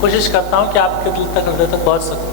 कोशिश करता हूँ कि आपके दिल तक, हृदय तक पहुँच सकूँ।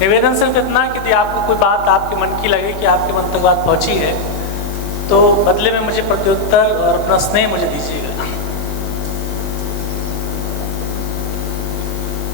निवेदन सिर्फ इतना कि यदि आपको कोई बात आपके मन की लगे कि आपके मन तक बात पहुँची है, तो बदले में मुझे प्रत्युत्तर और अपना स्नेह मुझे दीजिएगा।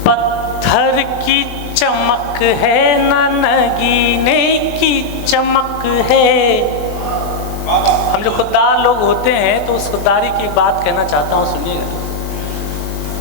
पत्थर की चमक है ना नगीने की चमक है। हम जो खुददार लोग होते हैं तो उस खुददारी की एक बात कहना चाहता हूँ, सुनिएगा।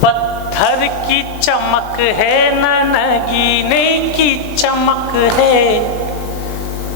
पत्थर की चमक है ना नगीने की चमक है,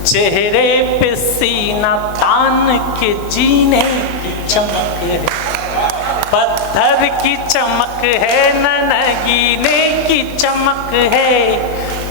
चेहरे पे सीना तान के जीने की चमक है। पत्थर की चमक है ना नगीने की चमक है,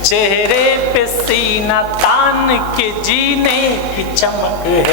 चेहरे पे सीना तान के जीने की चमक है।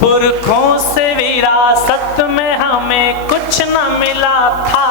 पुरखों से विरासत में हमें कुछ न मिला था,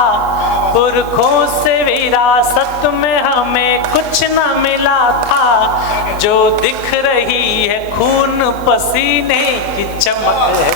पुरखों से विरासत में हमें कुछ न मिला था, जो दिख रही है खून पसीने की चमक है,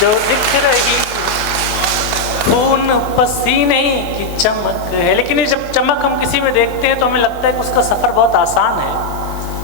जो दिख रही खून पसीने की चमक है। लेकिन ये जब चमक हम किसी में देखते हैं तो हमें लगता है कि उसका सफ़र बहुत आसान है,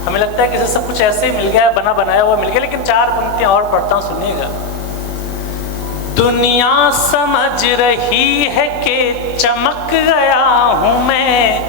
हमें लगता है कि सब कुछ ऐसे ही मिल गया, बना बनाया हुआ मिल गया। लेकिन चार पंक्तियां और पढ़ता हूँ, सुनिएगा। दुनिया समझ रही है कि चमक गया हूं मैं,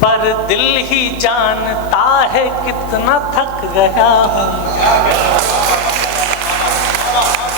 पर दिल ही जानता है कितना थक गया हूं।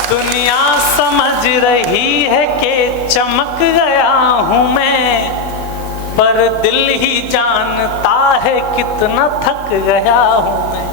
दुनिया समझ रही है कि चमक गया हूं मैं, पर दिल ही जानता है कितना थक गया हूं मैं।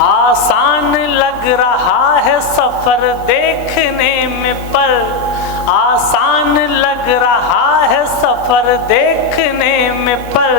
आसान लग रहा है सफर देखने में, पर आसान लग रहा है सफर देखने में, पर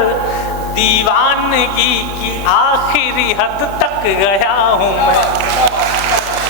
दीवानगी की आखिरी हद तक गया हूं मैं,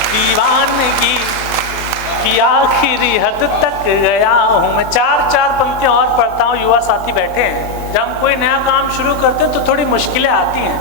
दीवानगी की आखिरी हद तक गया हूं मैं। चार चार पंक्तियां और पढ़ता हूं। युवा साथी बैठे हैं, जब हम कोई नया काम शुरू करते हैं तो थोड़ी मुश्किलें आती हैं,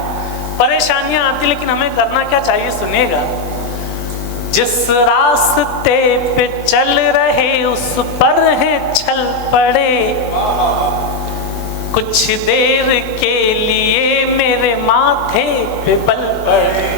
परेशानियां आती, लेकिन हमें करना क्या चाहिए, सुनिएगा। जिस रास्ते पे चल रहे उस पर है छल पड़े, कुछ देर के लिए मेरे माथे पे बल पड़े।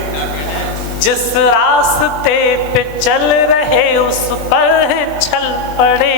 जिस रास्ते पे चल रहे उस पर है छल पड़े,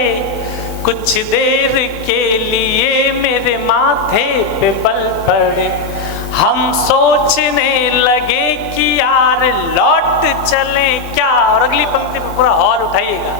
कुछ देर के लिए मेरे माथे पे बल पड़े। हम सोचने लगे कि यार लौट चले क्या, और अगली पंक्ति पे पूरा हौर उठाइएगा।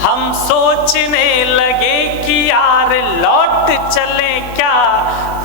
हम सोचने लगे कि यार लौट चले क्या,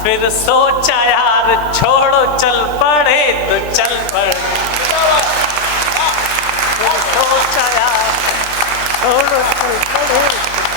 फिर सोचा यार छोड़ो चल पड़े तो चल पड़े, फिर सोचा यार छोड़ो चल पड़े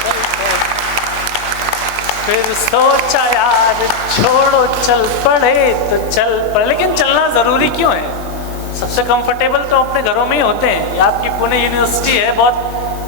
तो चल पड़े, फिर सोचा यार छोड़ो चल पड़े तो चल पड़े। लेकिन चलना ज़रूरी क्यों है? सबसे कंफर्टेबल तो अपने घरों में ही होते हैं। ये आपकी पुणे यूनिवर्सिटी है, बहुत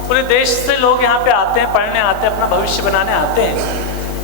पूरे देश से लोग यहाँ पे आते हैं, पढ़ने आते हैं, अपना भविष्य बनाने आते हैं।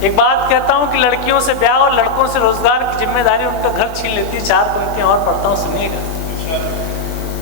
एक बात कहता हूँ कि लड़कियों से ब्याह और लड़कों से रोजगार की जिम्मेदारी उनका घर छीन लेती है। चार पंक्तियाँ और पढ़ता हूँ, सुनिएगा।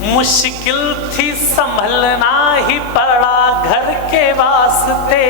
मुश्किल थी संभलना ही पड़ा घर के वास्ते,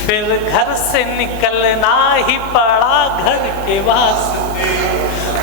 फिर घर से निकलना ही पड़ा घर के वास्ते।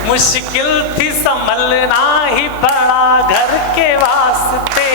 मुश्किल थी संभलना ही पड़ा घर के वास्ते,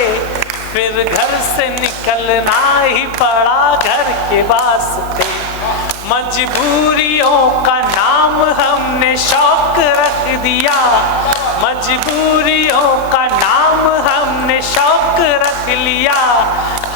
फिर घर से निकलना ही पड़ा घर के वास्ते। मजबूरियों का नाम हमने शौक रख दिया, मजबूरियों का नाम हमने शौक रख लिया।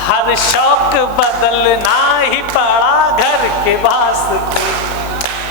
हर शौक बदलना ही पड़ा घर के वास्ते,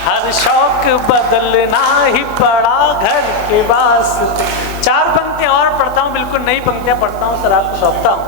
हर शौक बदलना ही पड़ा घर के वास्ते। चार पंक्तियां और पढ़ता हूँ, बिल्कुल नई पंक्तियां पढ़ता हूँ, सर आपको सौंपता हूँ।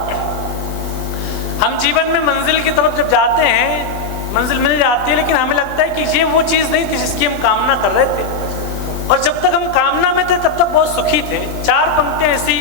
हम जीवन में मंजिल की तरफ जब जाते हैं, मंजिल मिल जाती है, लेकिन हमें लगता है कि ये वो चीज़ नहीं थी जिसकी हम कामना कर रहे थे, और जब तक हम कामना में थे तब तक बहुत सुखी थे। चार पंक्तियां ऐसी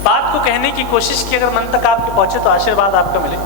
बात को कहने की कोशिश की, अगर मन तक आपके पहुंचे तो आशीर्वाद आपका मिले।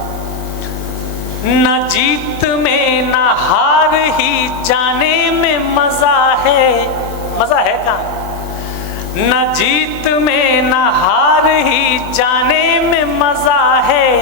न जीत में न हार ही जाने में मजा है, मजा है कहाँ? न जीत में न हार ही जाने में मजा है,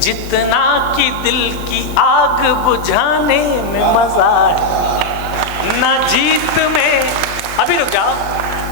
जितना कि दिल की आग बुझाने में मजा है। न जीत में, अभी रुक जाओ,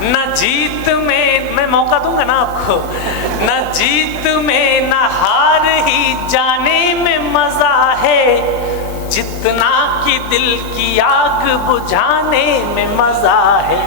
न जीत में, मैं मौका दूंगा ना आपको, न जीत में न हार ही जाने में मजा है, जितना कि दिल की आग बुझाने में मजा है।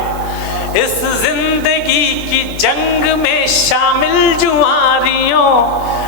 इस जिंदगी की जंग में शामिल जुआरियों,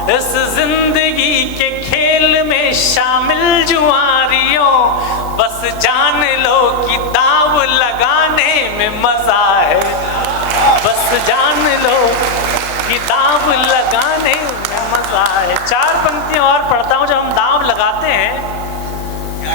इस जिंदगी के खेल में शामिल जुआरियों, बस जान लो कि दाव लगाने में मजा है, बस जान लो कि दाव लगाने में मजा है। 4 पंक्तियां और पढ़ता हूं। जब हम दाव लगाते हैं,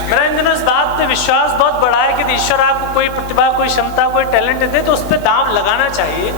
मेरा इन दिनों इस बात पे विश्वास बहुत बड़ा है कि ईश्वर आपको कोई प्रतिभा, कोई क्षमता, कोई टैलेंट दे तो उस पर दाव लगाना चाहिए,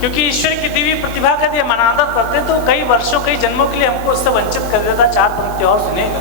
क्योंकि ईश्वर की दी हुई प्रतिभा का यदि हम अनादर करते तो कई वर्षों, कई जन्मों के लिए हमको उससे वंचित कर देता। 4 पंक्ति और सुनेगा।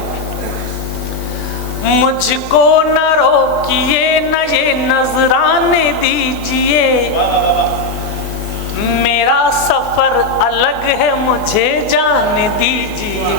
मुझको न रोकिए न ये नजराने दीजिए, मेरा सफर अलग है मुझे जाने दीजिए।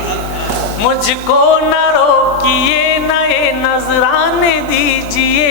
मुझको न रोकिए न ये नजराने दीजिए,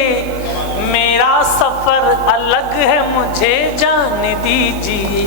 मेरा सफर अलग है मुझे जाने दीजिए।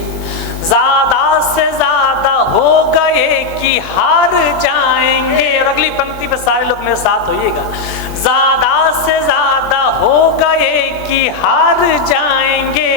ज्यादा से ज्यादा हो गए कि हार जाएंगे, और अगली पंक्ति पे सारे लोग मेरे साथ होइएगा। ज्यादा से ज्यादा हो गए कि हार जाएंगे,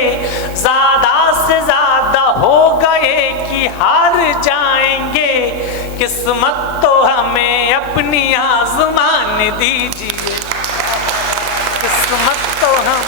ज्यादा से ज्यादा हो गए कि हार जाएंगे, किस्मत तो हमें अपनी आज़माने दीजिए, किस्मत तो हम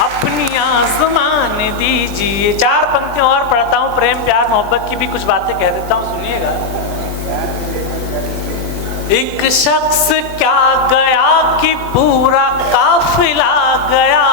अपनी आज़माने दीजिए। 4 पंक्तियां और पढ़ता हूँ, प्रेम प्यार मोहब्बत की भी कुछ बातें कह देता हूँ, सुनिएगा। एक शख्स क्या गया कि पूरा काफिला गया,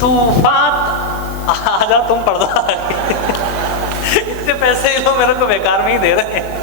तूफान, आ जाओ तुम पढ़ दो इतने पैसे ही लोग मेरे को बेकार में ही दे रहे हैं।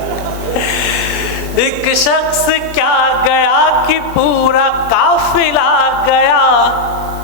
एक शख्स क्या गया कि पूरा काफिला गया,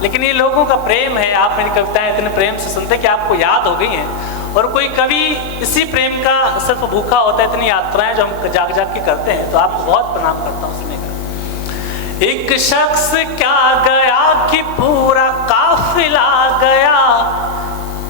लेकिन ये लोगों का प्रेम है। आप मेरी कविताएं इतने प्रेम से सुनते कि आपको याद हो गई हैं, और कोई कवि इसी प्रेम का सिर्फ भूखा होता है। इतनी यात्राएं जो हम जाग जाग के करते हैं, तो आपको बहुत प्रणाम करता हूँ। सुनेगा। एक शख्स क्या गया कि पूरा काफिला गया,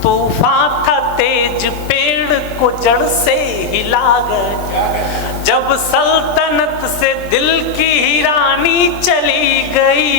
तूफान था तेज पेड़ को जड़ से हिला गया। जब सल्तनत से दिल की रानी चली गई,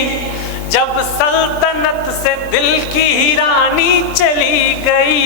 जब सल्तनत से दिल की रानी चली गई,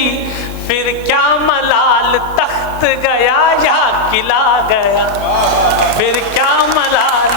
फिर क्या मलाल तख्त गया या किला गया, फिर क्या मलाल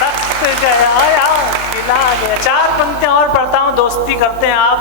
तख्त गया या किला गया। 4 पंक्तियां और पढ़ता हूँ। दोस्ती करते हैं आप,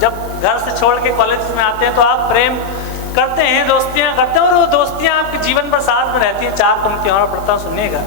जब घर से छोड़ के कॉलेज में आते हैं तो आप प्रेम करते हैं, दोस्तियां करते हैं, और वो दोस्तियां आपके जीवन पर साथ में रहती है। 4 पंक्तियां और पढ़ता हूँ, सुनिएगा।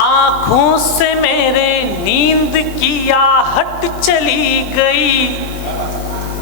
आंखों से मेरे नींद की आहट चली गई।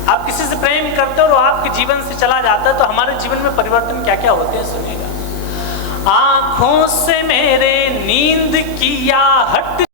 आप किसी से प्रेम करते हो और आपके जीवन से चला जाता है, तो हमारे जीवन में परिवर्तन क्या क्या होते हैं, सुनिएगा। आंखों से मेरे नींद की आहट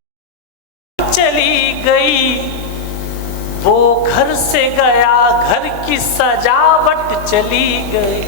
चली गई, वो घर से गया घर की सजावट चली गई।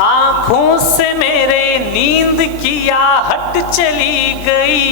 आंखों से मेरे नींद की आहट चली गई,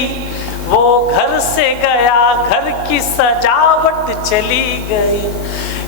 वो घर से गया घर की सजावट चली गई।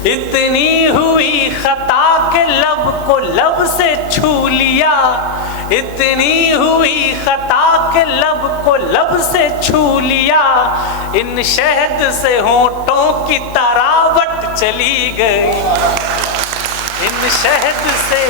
इतनी हुई खता के लब को लब से छू लिया, इतनी हुई खता के लब को लब से छू लिया, इन शहद से होंठों की तरावट चली गई, इन शहद से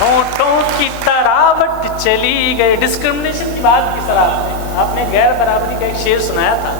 होंठों की तरावट चली गई। डिस्क्रिमिनेशन की बात की सर आपने गैर बराबरी का एक शेर सुनाया था।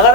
अगर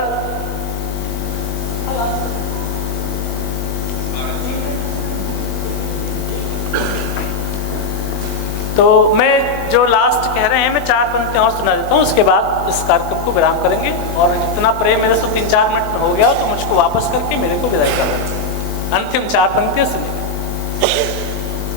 तो मैं जो लास्ट कह रहे हैं, मैं 4 पंक्तियां और सुना देता हूँ, उसके बाद इस कार्यक्रम को विराम करेंगे। और जितना प्रेम मेरे से 3-4 मिनट हो गया तो मुझको वापस करके मेरे को विदाई करना। अंतिम 4 पंक्तियां सुनिए।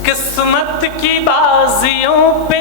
किस्मत की बाजियों पे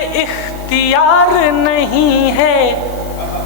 इख्तियार नहीं है।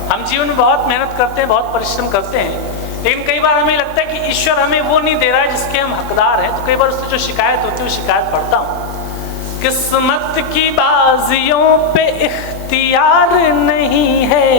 हम जीवन में बहुत मेहनत करते हैं, बहुत परिश्रम करते हैं, लेकिन कई बार हमें लगता है कि ईश्वर हमें वो नहीं दे रहा है जिसके हम हकदार हैं। तो कई बार उससे जो शिकायत होती है वो शिकायत पढ़ता हूँ। किस्मत की बाजियों पे इख्तियार नहीं है,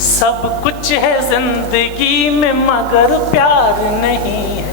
सब कुछ है जिंदगी में मगर प्यार नहीं है।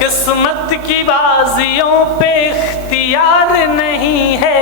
किस्मत की बाजियों पे इख्तियार नहीं है,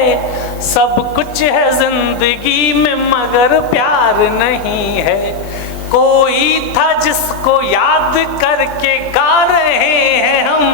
सब कुछ है जिंदगी में मगर प्यार नहीं है। कोई था जिसको याद करके गा रहे हैं हम,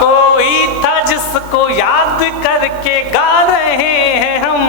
कोई था जिसको याद करके गा रहे हैं हम,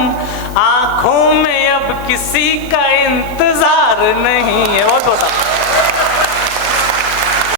आंखों में अब किसी का इंतजार नहीं है। बहुत बहुत